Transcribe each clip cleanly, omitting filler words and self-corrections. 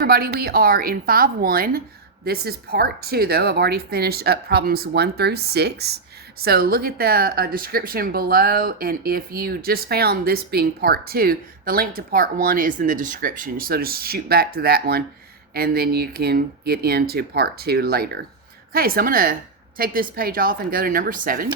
Everybody, we are in 5-1. This is part 2, though. I've already finished up problems 1 through 6. So look at the description below, and if you just found this being part 2, the link to part 1 is in the description. So just shoot back to that one, and then you can get into part 2 later. Okay, so I'm going to take this page off and go to number 7.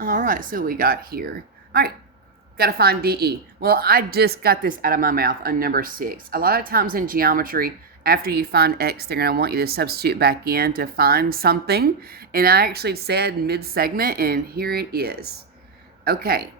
All right, so we got here. All right. Got to find DE. Well, I just got this out of my mouth on number 6. A lot of times in geometry, after you find X, they're going to want you to substitute back in to find something. And I actually said mid-segment, and here it is. Okay,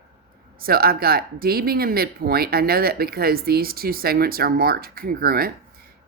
so I've got D being a midpoint. I know that because these two segments are marked congruent.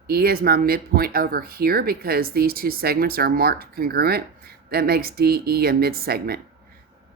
E is my midpoint over here because these two segments are marked congruent. That makes DE a mid-segment.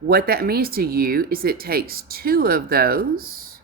What that means to you is it takes two of those.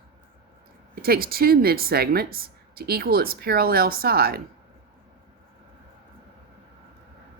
It takes two mid-segments to equal its parallel side.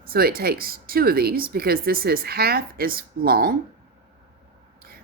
So it takes two of these because this is half as long.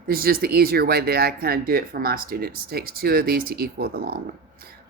This is just the easier way that I kind of do it for my students. It takes two of these to equal the long one.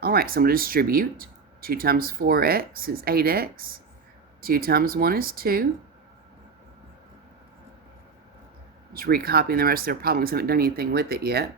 All right, so I'm going to distribute. 2 times 4x is 8x. 2 times 1 is 2. Just recopying the rest of their problems. I haven't done anything with it yet.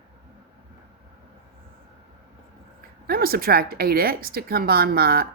I'm going to subtract 8x to combine my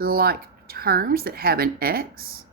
like terms that have an x.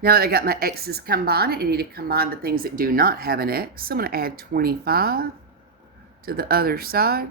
Now that I got my x's combined, I need to combine the things that do not have an x. So I'm going to add 25 to the other side.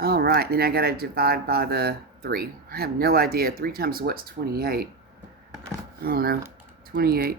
All right, then I got to divide by the 3. I have no idea. 3 times what's 28? I don't know. 28.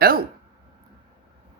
Oh.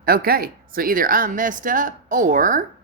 Okay. So either I'm messed up or,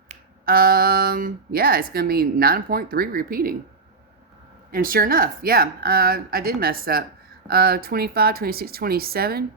yeah, it's going to be 9.3 repeating. And sure enough, yeah, I did mess up. 25, 26, 27.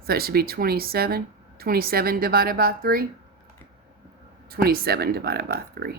So it should be 27. 27 divided by 3. 27 divided by 3.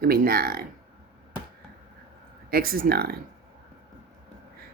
Gonna be 9. X is 9.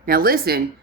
Now listen,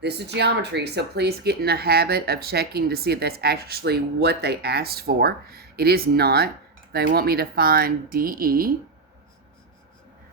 this is geometry, so please get in the habit of checking to see if that's actually what they asked for. It is not. They want me to find DE.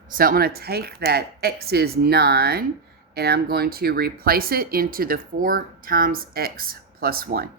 So I'm going to take that X is 9, and I'm going to replace it into the 4 times x plus 1.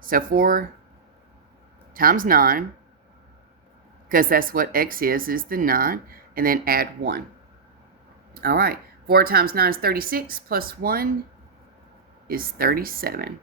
So 4 times 9, because that's what x is the 9, and then add 1. All right, 4 times 9 is 36, plus 1 is 37.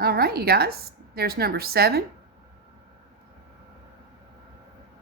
All right, you guys, there's number 7.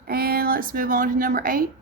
And let's move on to number 8.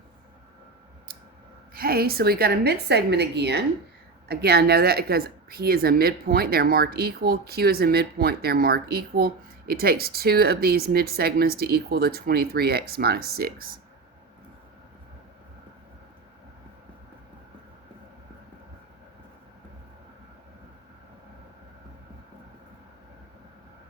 Okay, so we've got a mid-segment again. Again, I know that because P is a midpoint, they're marked equal. Q is a midpoint, they're marked equal. It takes two of these mid-segments to equal the 23x minus 6.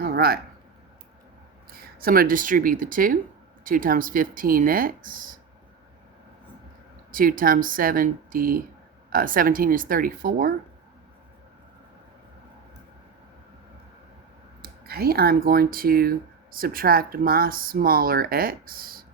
All right. So I'm going to distribute the 2. 2 times 15x. 2 times 17 is 34. Okay, I'm going to subtract my smaller x.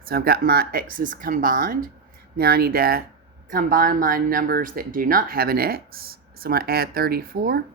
So I've got my x's combined. Now I need to combine my numbers that do not have an x. So I'm going to add 34.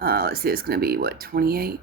Let's see, it's going to be, what, 28?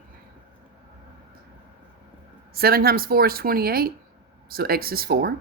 7 times 4 is 28, so x is 4.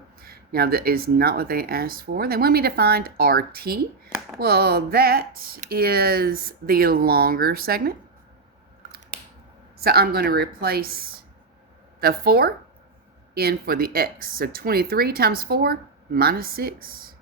Now, that is not what they asked for. They want me to find RT. Well, that is the longer segment. So I'm going to replace the 4 in for the x. So 23 times 4 minus 6.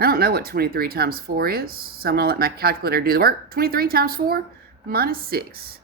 I don't know what 23 times 4 is, so I'm going to let my calculator do the work. 23 times 4 minus 6.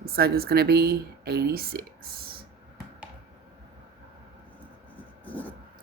Looks like it's going to be 86.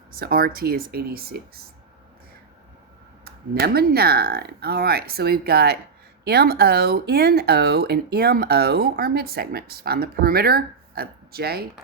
So RT is 86. Number 9. All right, so we've got MO, NO, and MO are midsegments. Find the perimeter of JKL.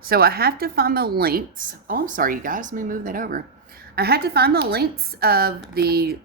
So I have to find the lengths. Oh, I'm sorry, you guys. Let me move that over. I had to find the lengths of the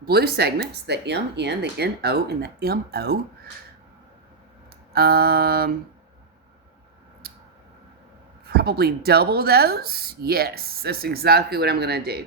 blue segments, the MN, the NO, and the MO. Probably double those. Yes, that's exactly what I'm going to do.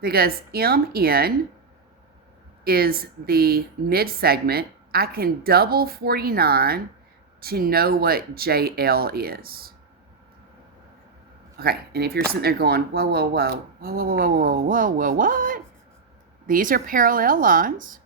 Because MN is the mid-segment, I can double 49 to know what JL is. Okay, and if you're sitting there going, whoa, whoa, whoa, whoa, whoa, whoa, whoa, whoa, whoa, what? These are parallel lines,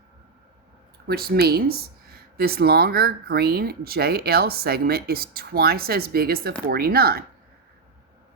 which means this longer green JL segment is twice as big as the 49.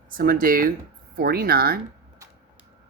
So I'm going to do 49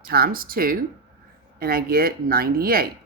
times 2, and I get 98.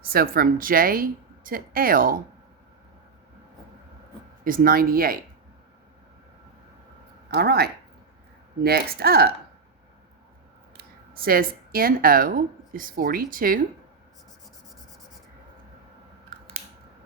So from J to L is 98. All right. Next up, says NO is 42.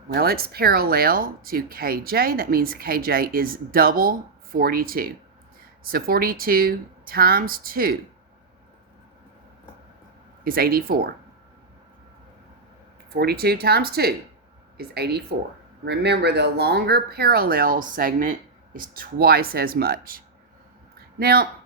Well, it's parallel to KJ. That means KJ is double 42. So 42 times 2 is 84. 42 times 2 is 84. Remember, the longer parallel segment is twice as much. Now,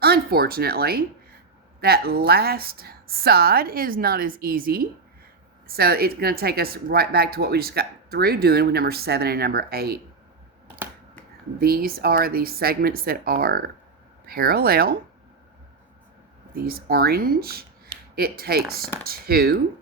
unfortunately, that last side is not as easy. So it's going to take us right back to what we just got through doing with number 7 and number 8. These are the segments that are parallel. These orange. It takes 2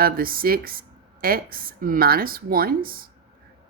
of the 6x minus 1s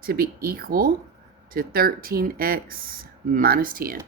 to be equal to 13x minus 10.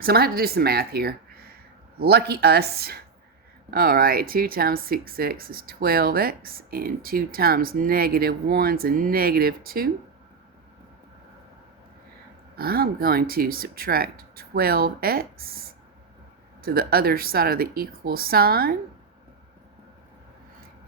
So I'm going to have to do some math here. Lucky us. All right, 2 times 6x is 12x, and 2 times negative 1 is a negative 2. I'm going to subtract 12x to the other side of the equal sign,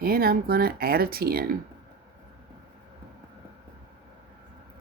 and I'm going to add a 10.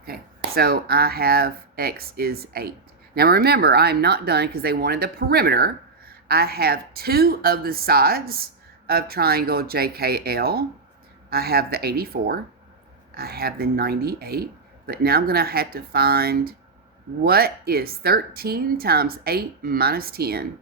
Okay, so I have x is 8. Now remember, I'm not done because they wanted the perimeter. I have 2 of the sides of triangle JKL. I have the 84. I have the 98. But now I'm going to have to find what is 13 times 8 minus 10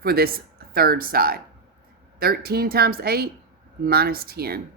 for this third side. 13 times 8 minus 10.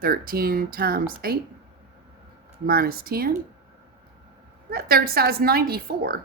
Thirteen times 8 minus 10. That third side is 94.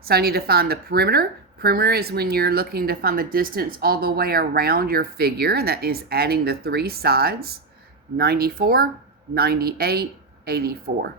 So I need to find the perimeter. Perimeter is when you're looking to find the distance all the way around your figure. That is adding the 3 sides. 94, 98, 84.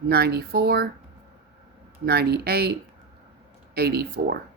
94, 98, 84.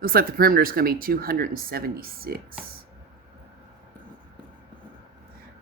Looks like the perimeter is going to be 276.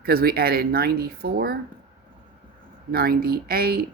Because we added 94, 98,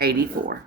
84.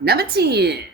Number 10.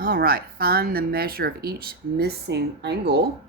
All right, find the measure of each missing angle.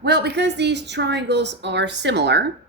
Well, because these triangles are similar,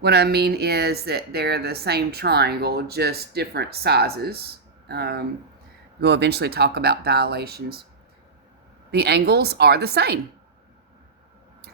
what I mean is that they're the same triangle, just different sizes. We'll eventually talk about dilations. The angles are the same.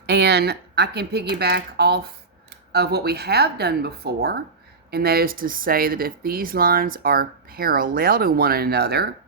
And I can piggyback off of what we have done before, and that is to say that if these lines are parallel to one another,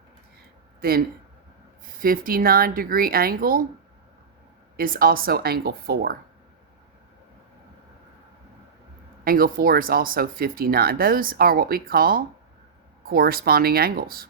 then 59-degree angle is also angle 4. Angle 4 is also 59. Those are what we call corresponding angles.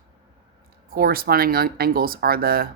corresponding angles are the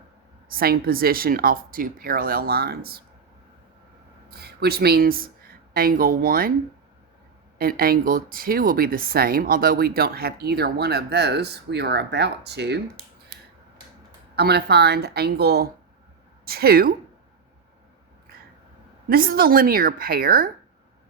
same position off two parallel lines, which means angle 1 and angle 2 will be the same, although we don't have either one of those. We are about to. I'm going to find angle 2. This is the linear pair,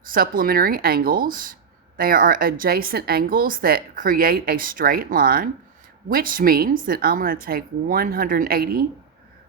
supplementary angles. They are adjacent angles that create a straight line, which means that I'm going to take 180,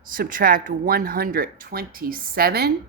subtract 127,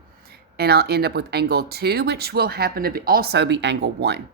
and I'll end up with angle 2, which will happen to also be angle 1.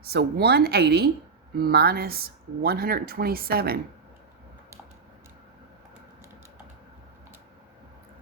So 180 minus 127.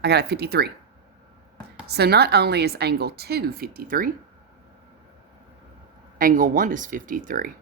I got a 53. So not only is angle 2 53, angle 1 is 53.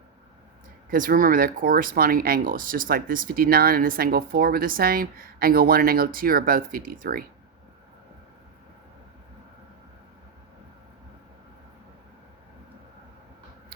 Because remember, they're corresponding angles. Just like this 59 and this angle 4 were the same, angle 1 and angle 2 are both 53.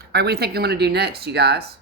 All right, what do you think I'm going to do next, you guys?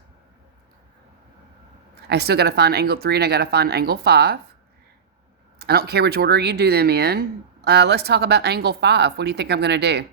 I still got to find angle 3 and I got to find angle 5. I don't care which order you do them in. Let's talk about angle 5. What do you think I'm going to do?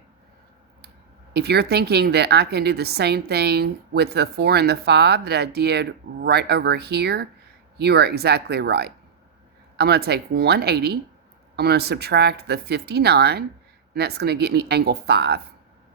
If you're thinking that I can do the same thing with the 4 and the 5 that I did right over here, you are exactly right. I'm going to take 180. I'm going to subtract the 59, and that's going to get me angle 5.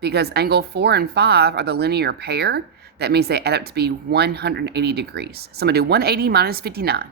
Because angle 4 and 5 are the linear pair, that means they add up to be 180 degrees. So I'm going to do 180 minus 59.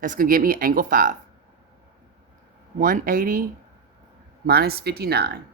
That's going to get me angle 5. 180 minus 59.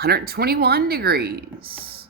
121 degrees.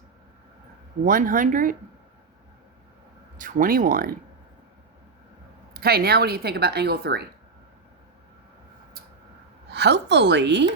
121. Okay, now what do you think about angle 3? Hopefully,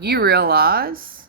you realize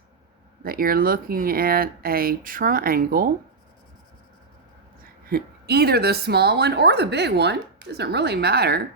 that you're looking at a triangle. Either the small one or the big one. Doesn't really matter.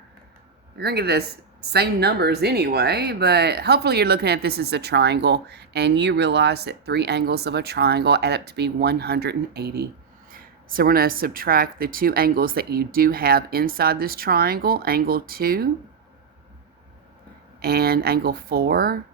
You're going to get this same numbers anyway, but hopefully you're looking at this as a triangle and you realize that 3 angles of a triangle add up to be 180. So we're going to subtract the 2 angles that you do have inside this triangle, angle 2 and angle 4.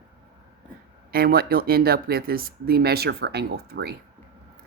And what you'll end up with is the measure for angle 3.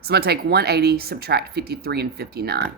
So I'm going to take 180, subtract 53 and 59.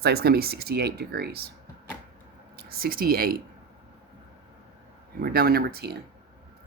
So it's going to be 68 degrees. 68. And we're done with number 10.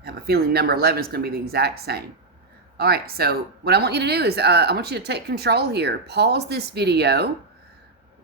I have a feeling number 11 is going to be the exact same. All right, so what I want you to do is I want you to take control here. Pause this video,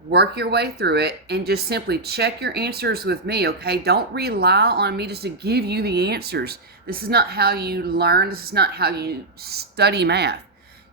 work your way through it, and just simply check your answers with me, okay? Don't rely on me just to give you the answers. This is not how you learn. This is not how you study math.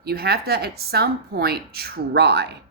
You have to, at some point, try.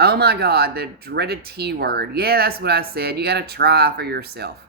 Oh my God, the dreaded T word. Yeah, that's what I said. You got to try for yourself.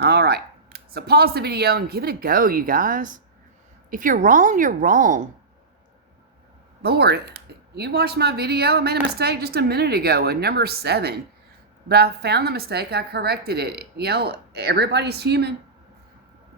All right. So pause the video and give it a go, you guys. If you're wrong, you're wrong. Lord, you watched my video. I made a mistake just a minute ago with number 7. But I found the mistake. I corrected it. You know, everybody's human.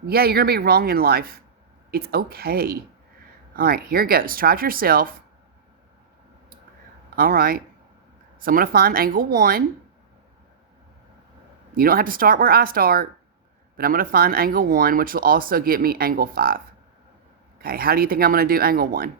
Yeah, you're going to be wrong in life. It's okay. All right, here it goes. Try it yourself. All right. So I'm going to find angle 1. You don't have to start where I start. But I'm going to find angle 1, which will also get me angle 5. Okay, how do you think I'm going to do angle 1?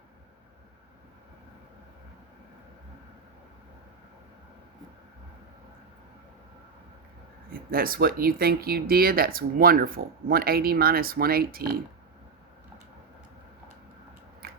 If that's what you think you did, that's wonderful. 180 minus 118.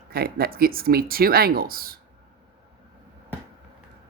Okay, that gets me 2 angles.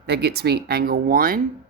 That gets me angle 1.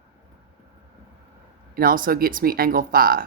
It also gets me angle 5.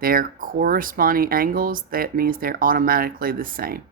They're corresponding angles. That means they're automatically the same.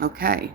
Okay.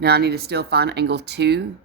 Now I need to still find angle 2,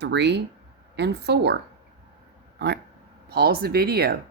3, and 4. All right, pause the video.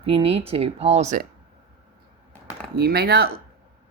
If you need to, pause it. You may not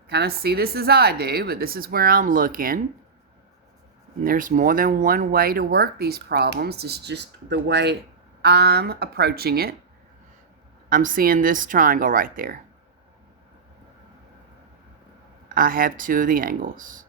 kind of see this as I do, but this is where I'm looking. And there's more than one way to work these problems. It's just the way I'm approaching it. I'm seeing this triangle right there. I have two of the angles.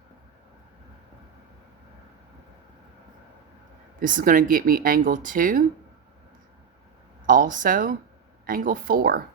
This is going to get me angle 2, also angle 4.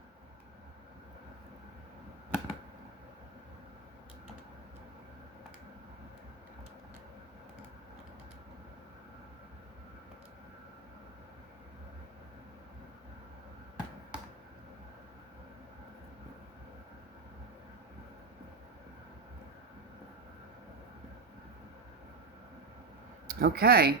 Okay.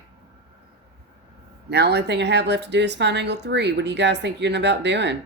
Now the only thing I have left to do is find angle 3. What do you guys think you're about doing?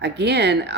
Again,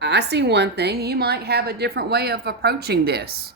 I see one thing. You might have a different way of approaching this.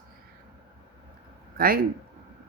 Okay?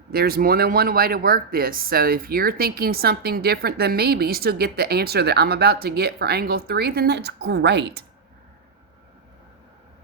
There's more than one way to work this. So if you're thinking something different than me, but you still get the answer that I'm about to get for angle 3, then that's great.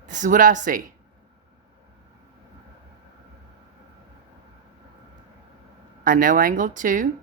This is what I see. I know angle 2.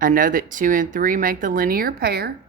I know that 2 and 3 make the linear pair.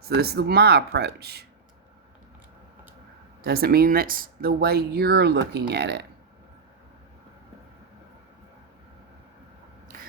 So this is my approach. Doesn't mean that's the way you're looking at it.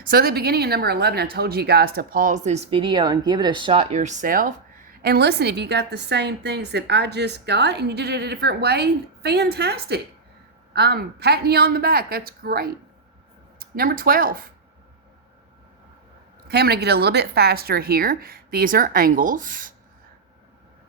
So at the beginning of number 11, I told you guys to pause this video and give it a shot yourself. And listen, if you got the same things that I just got and you did it a different way, fantastic. I'm patting you on the back. That's great. Number 12. Okay, I'm going to get a little bit faster here. These are angles.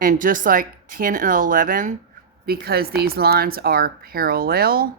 And just like 10 and 11, because these lines are parallel,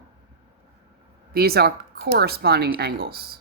these are corresponding angles,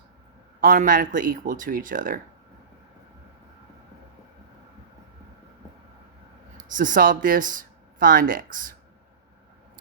automatically equal to each other. So solve this, find x.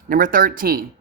Number 13.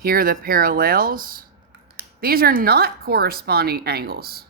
Here are the parallels. These are not corresponding angles.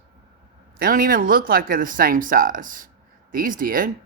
They don't even look like they're the same size. These did.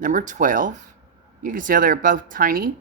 Number 12. You can see how they're both tiny.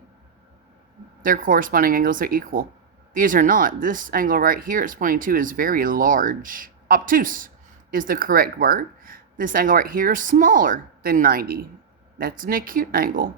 Their corresponding angles are equal. These are not. This angle right here it's pointing to is very large. Obtuse is the correct word. This angle right here is smaller than 90. That's an acute angle.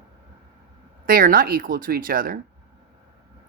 They are not equal to each other.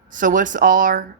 So what's our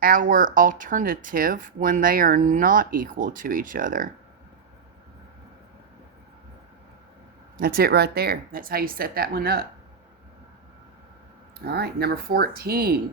alternative when they are not equal to each other? That's it right there. That's how you set that one up. All right, number 14.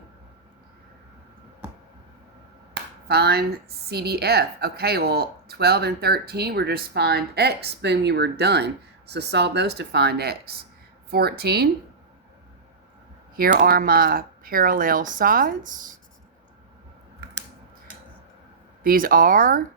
Find CBF. Okay, well, 12 and 13 were just find x. Boom, you were done. So solve those to find x. 14. Here are my parallel sides. These are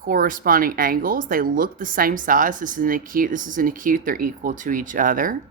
corresponding angles. They look the same size. This is an acute, this is an acute. They're equal to each other.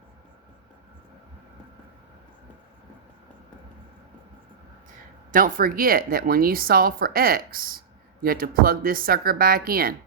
Don't forget that when you solve for x, you have to plug this sucker back in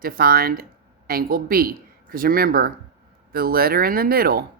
to find angle B. Because remember, the letter in the middle,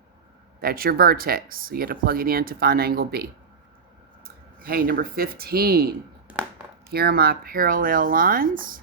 that's your vertex. So you have to plug it in to find angle B. Okay, number 15. Here are my parallel lines.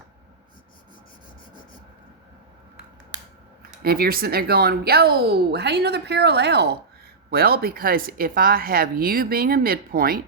And if you're sitting there going, yo, how do you know they're parallel? Well, because if I have U being a midpoint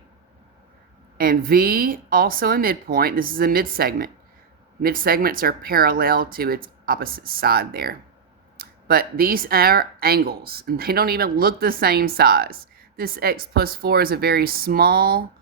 and V also a midpoint, this is a midsegment. Midsegments are parallel to its opposite side there. But these are angles, and they don't even look the same size. This x plus 4 is a very small,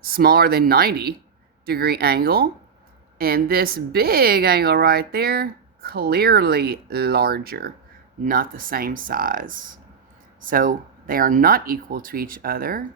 smaller than 90-degree angle. And this big angle right there, clearly larger, not the same size. So they are not equal to each other.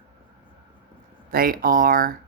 They are,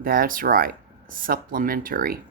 that's right, supplementary.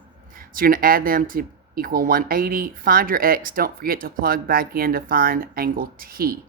So you're going to add them to equal 180. Find your x. Don't forget to plug back in to find angle T,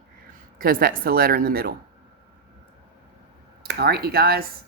because that's the letter in the middle. All right, you guys.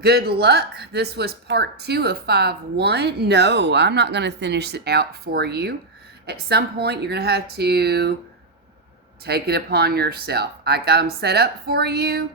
Good luck. This was part 2 of 5-1. No, I'm not going to finish it out for you. At some point, you're going to have to Take it upon yourself. I got them set up for you.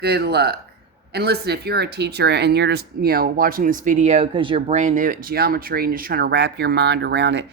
Good luck. And listen, if you're a teacher and you're just, watching this video because you're brand new at geometry and just trying to wrap your mind around it,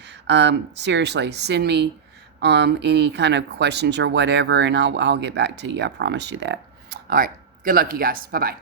seriously, send me any kind of questions or whatever, and I'll get back to you. I promise you that. All right. Good luck, you guys. Bye-bye.